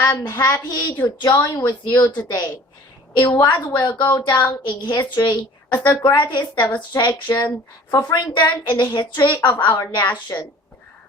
I'm happy to join with you today in what will go down in history as the greatest demonstration for freedom in the history of our nation.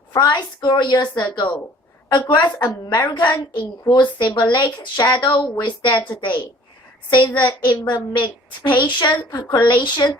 5 years ago, a great American in whose symbolic shadow we stand today. Since the Emancipation Proclamation,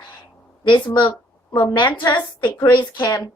this momentous decree came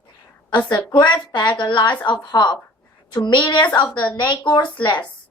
as a great light of hope to millions of the Negro slaves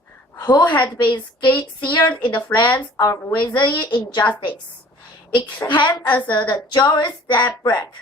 who had been seared in the flames of withering injustice. It came as the joyous daybreak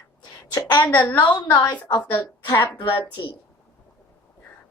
to end the long nights of the captivity.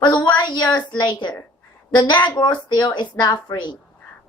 But 1 year later, the Negro still is not free.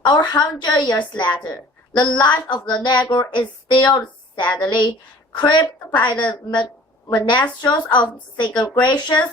Or 100 years later, the life of the Negro is still sadly crippled by the menaces of segregation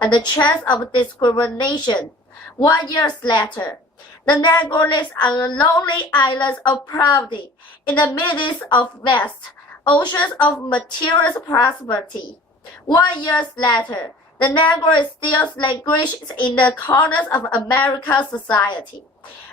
and the chance of discrimination. 1 year later, the Negro lives on a lonely island of poverty in the midst of vast oceans of material prosperity. 1 year later, the Negro is still languishes in the corners of American society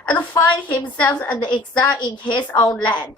and finds himself an exile in his own land.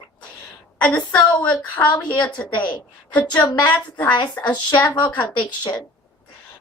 And so we come here today to dramatize a shameful condition.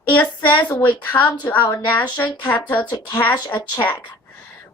In a sense, we come to our national capital to cash a check.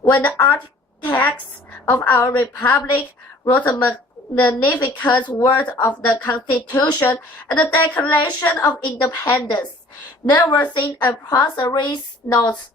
When the architects of our republic wrote the magnificent words of the Constitution and the Declaration of Independence, there were seen a promissory note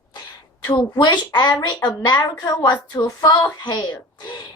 to which every American was to fulfill.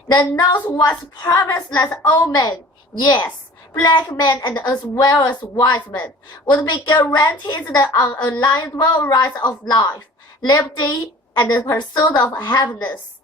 The note was promised that all men, yes, black men and as well as white men, would be guaranteed the unalienable rights of life, liberty, and the pursuit of happiness.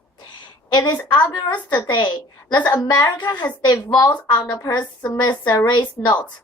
It is obvious today that America has devolved on the promissory note,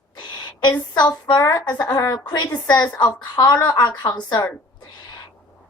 insofar as her criticisms of color are concerned.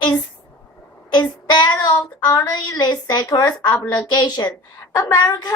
Instead of honoring this sacred obligation, America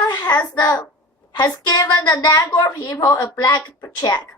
has given the Negro people a blank check,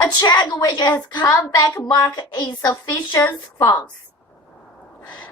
a check which has come back marked insufficient funds.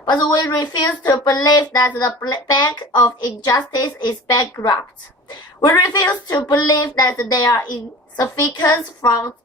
But we refuse to believe that the Bank of Injustice is bankrupt. We refuse to believe that there are insufficient funds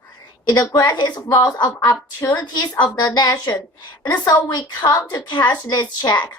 in the greatest vault of opportunities of the nation, and so we come to cash this check,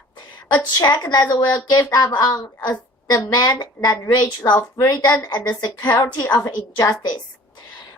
a check that will give up on a demand that reach of freedom and the security of injustice.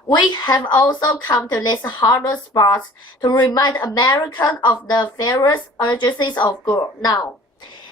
We have also come to this hard spot to remind Americans of the various urgencies of growth now.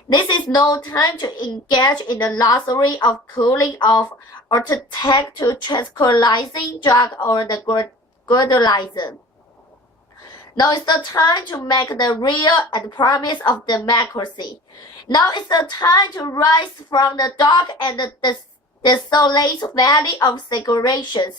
This is no time to engage in the luxury of cooling off or to take to tranquilizing drug or the fertilizer. Now is the time to make the real and promise of democracy. Now is the time to rise from the dark and the desolate valley of segregation,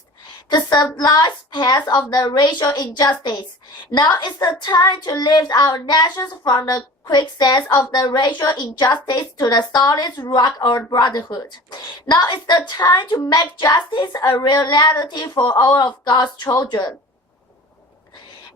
to sunlight path of the racial injustice. Now is the time to lift our nations from the quicksand of the racial injustice to the solid rock of brotherhood. Now is the time to make justice a reality for all of God's children.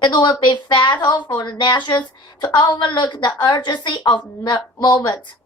It would be fatal for the nations to overlook the urgency of the moment.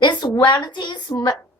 This vanity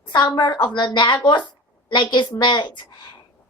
summer of the Negroes legislate.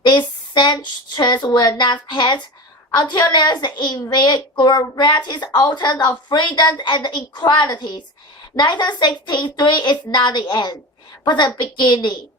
These centuries will not pass until there is an invigorated autumn of freedom and equalities. 1963 is not the end, but the beginning.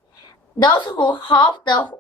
Those who hope that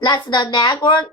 the Negro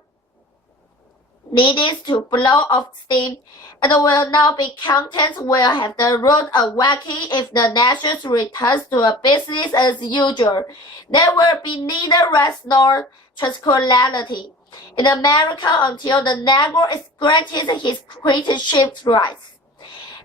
needs to blow off steam and will now be content will have the rude awakening if the nation returns to a business as usual. There will be neither rest nor tranquility in America until the Negro is granted his citizenship rights.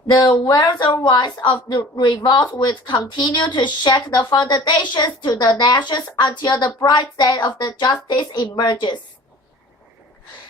The whirlwind of the revolt will continue to shake the foundations to the nations until the bright day of the justice emerges.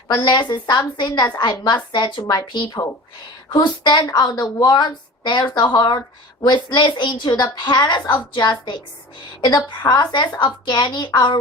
But there is something that I must say to my people, who stand on the walls there's the heart which leads into the palace of justice. In the process of gaining our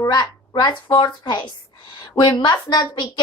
rightful place, we must not be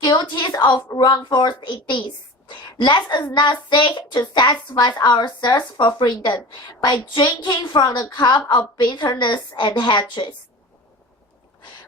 guilty of wrongful deeds. Let us not seek to satisfy our thirst for freedom by drinking from the cup of bitterness and hatred.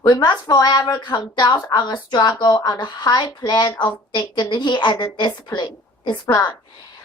We must forever conduct our struggle on the high plane of dignity and discipline.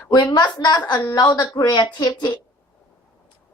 We must not allow the creativity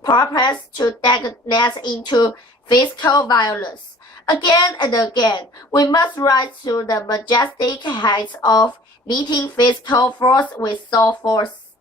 purpose to degenerate into physical violence. Again and again, we must rise to the majestic heights of meeting physical force with soul force.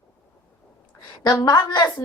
The marvelous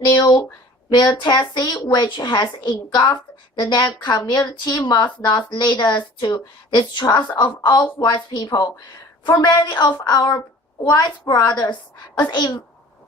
new militancy which has engulfed the Negro community must not lead us to distrust of all white people. For many of our white brothers, as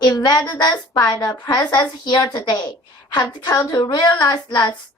evidenced by the presence here today, have come to realize that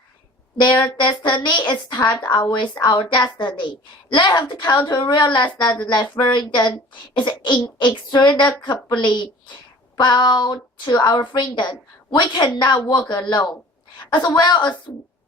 their destiny is tied up with our destiny. They have come to realize that their freedom is inextricably bound to our freedom. We cannot walk alone. As well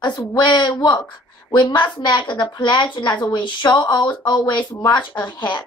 as we walk, we must make the pledge that we shall always march ahead.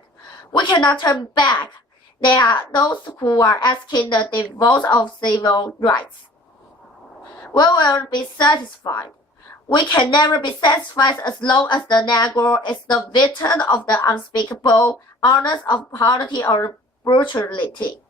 We cannot turn back. There are those who are asking the divorce of civil rights. We will be satisfied. We can never be satisfied as long as the Negro is the victim of the unspeakable honors of poverty or brutality.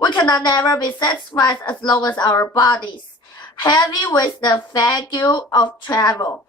We cannot never be satisfied as long as our bodies, heavy with the fatigue of travel,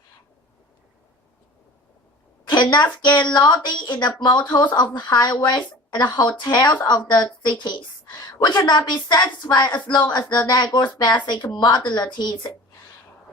cannot get loading in the motors of the highways and the hotels of the cities. We cannot be satisfied as long as the Negro's basic modalities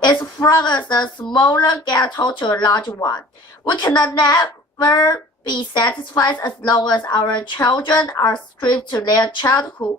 is from a smaller ghetto to a large one. We cannot never be satisfied as long as our children are stripped to their childhood,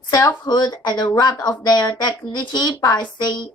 selfhood, and robbed of their dignity by signs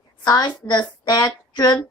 the statute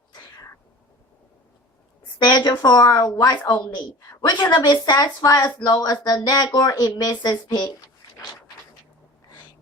for whites only. We cannot be satisfied as long as the Negro in Mississippi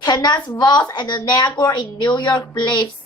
cannot vote and the Negro in New York believes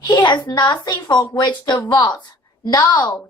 he has nothing for which to vote. No,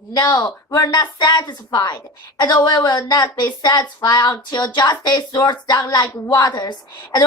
we're not satisfied, and we will not be satisfied until justice roars down like waters, and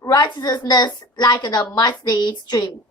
righteousness like the mighty stream.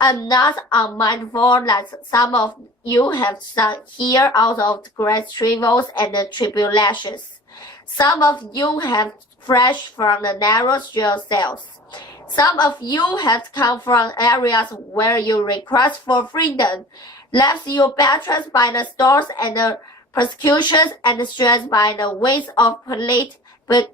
I'm not unmindful that some of you have sat here out of great trials and tribulations. Some of you have fresh from the narrow jail cells. Some of you have come from areas where your request for freedom left you battered by the storms and the persecutions and stressed by the winds of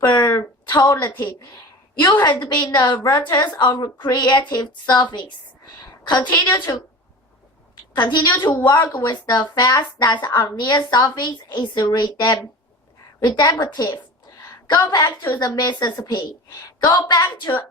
brutality. You have been the virtues of creative service. Continue to work with the fact that unnear service is redemptive. Go back to the Mississippi. Go back to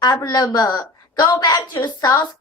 Alabama. Go back to South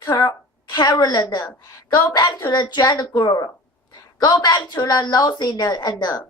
Carolina. Go back to the jungle. Go back to the Louisiana.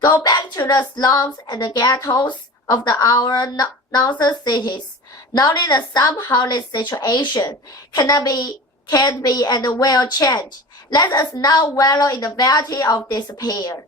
Go back to the slums and the ghettos of our northern cities, knowing that somehow this situation can be and will change. Let us not wallow in the valley of despair.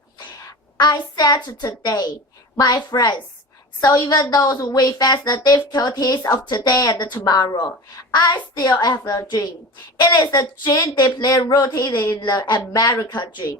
I said today, my friends, so even though we face the difficulties of today and tomorrow, I still have a dream. It is a dream deeply rooted in the American dream.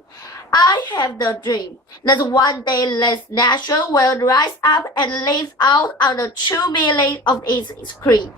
I have the dream that one day this nation will rise up and live out on the true meaning of its creed.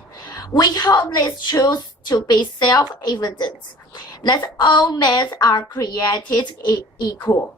We hope this truth to be self-evident, that all men are created equal.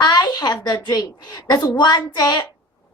I have the dream that one day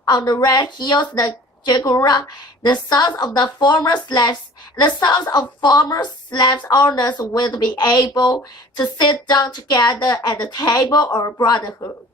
on the red hills, the Jaguar, the sons of the former slaves, the sons of former slaves owners will be able to sit down together at the table of brotherhood.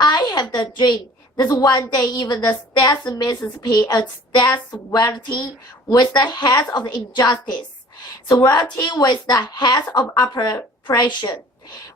I have the dream that one day even the states of Mississippi and states sweltering with the heads of injustice, sweltering with the heads of oppression,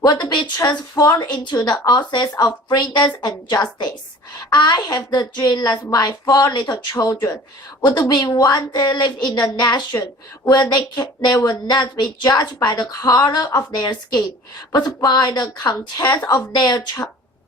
would be transformed into the oasis of freedom and justice. I have the dream that my 4 little children would be one day live in a nation where they would not be judged by the color of their skin, but by the content of their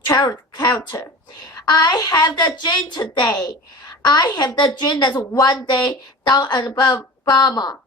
character. I have the dream today. I have the dream that one day down at Alabama,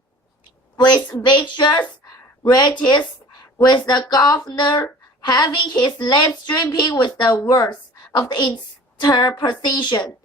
with victorious relatives, with the governor having his lips dripping with the words of the interposition,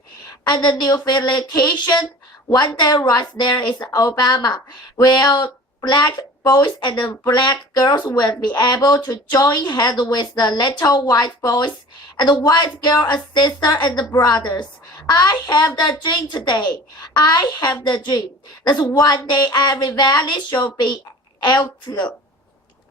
and the new unification, one day right there is Alabama, where black boys and black girls will be able to join hands with the little white boys and the white girl as sisters and brothers. I have the dream today. I have the dream that one day every valley should be outlook.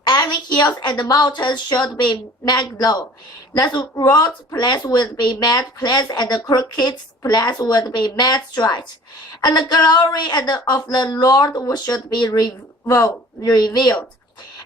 Every hills and mountains should be made low. That road place will be made place and the crooked place will be made straight. And the glory of the Lord should be revealed.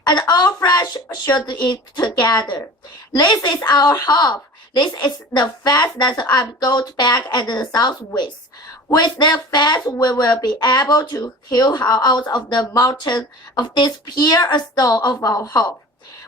And all flesh should eat together. This is our hope. This is the fact that I'm going back at the southwest. With that fact, we will be able to heal out of the mountain of despair a stone of our hope.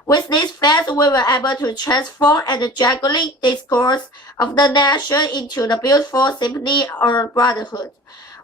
With this fact, we were able to transform and juggling discourse of the nation into the beautiful symphony or brotherhood.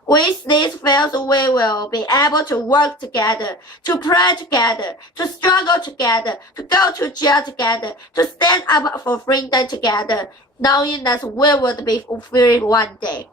With these faith, we will be able to work together, to pray together, to struggle together, to go to jail together, to stand up for freedom together, knowing that we would be free one day.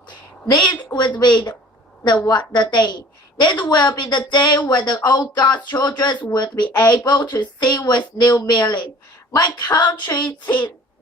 This would be the day. This will be the day when all God's children will be able to sing with new meaning. My country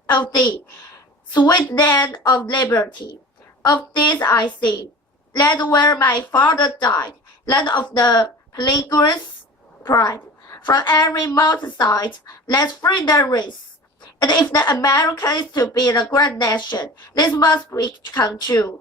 of thee, sweet land of liberty. Of this I sing. Land where my father died, land of the pilgrim's pride. From every mountainside, let's free the race. And if the America is to be a great nation, this must come true.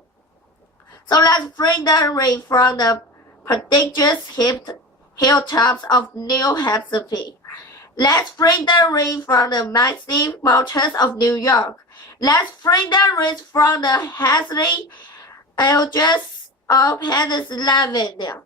So let's free the race from the prodigious hilltops of New Hampshire. Let's free the race from the massive mountains of New York. Let's free the race from the hazy edges of Pennsylvania.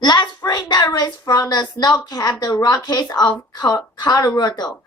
Let's free the race from the snow-capped Rockies of Colorado.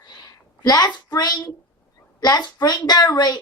Let's free the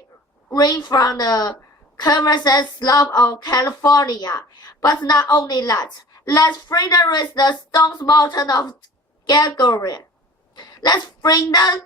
rain from the Cumberland slope of California. But not only that, let's free the Stone Mountain of Gilgoria. Let's free the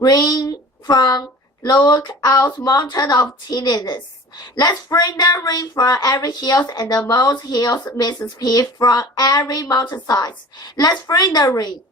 rain from Lookout Mountain of Tennessee. Let's free the rain from every hills and the most hills, Mississippi, from every mountainside. Let's free the rain.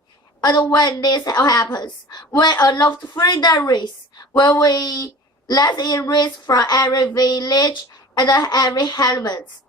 And when this happens, when enough to free the race, when we let it race from every village and every hamlet,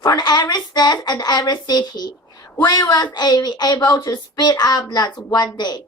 from every state and every city, we will be able to speed up that one day.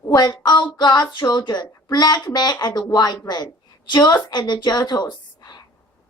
When all God's children, black men and white men, Jews and Gentiles,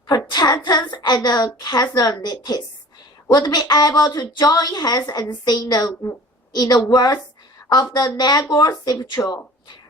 Protestants and Catholics, would be able to join hands and sing in the words of the Negro Scripture.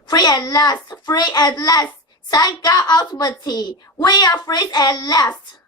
Free at last, thank God Almighty, we are free at last.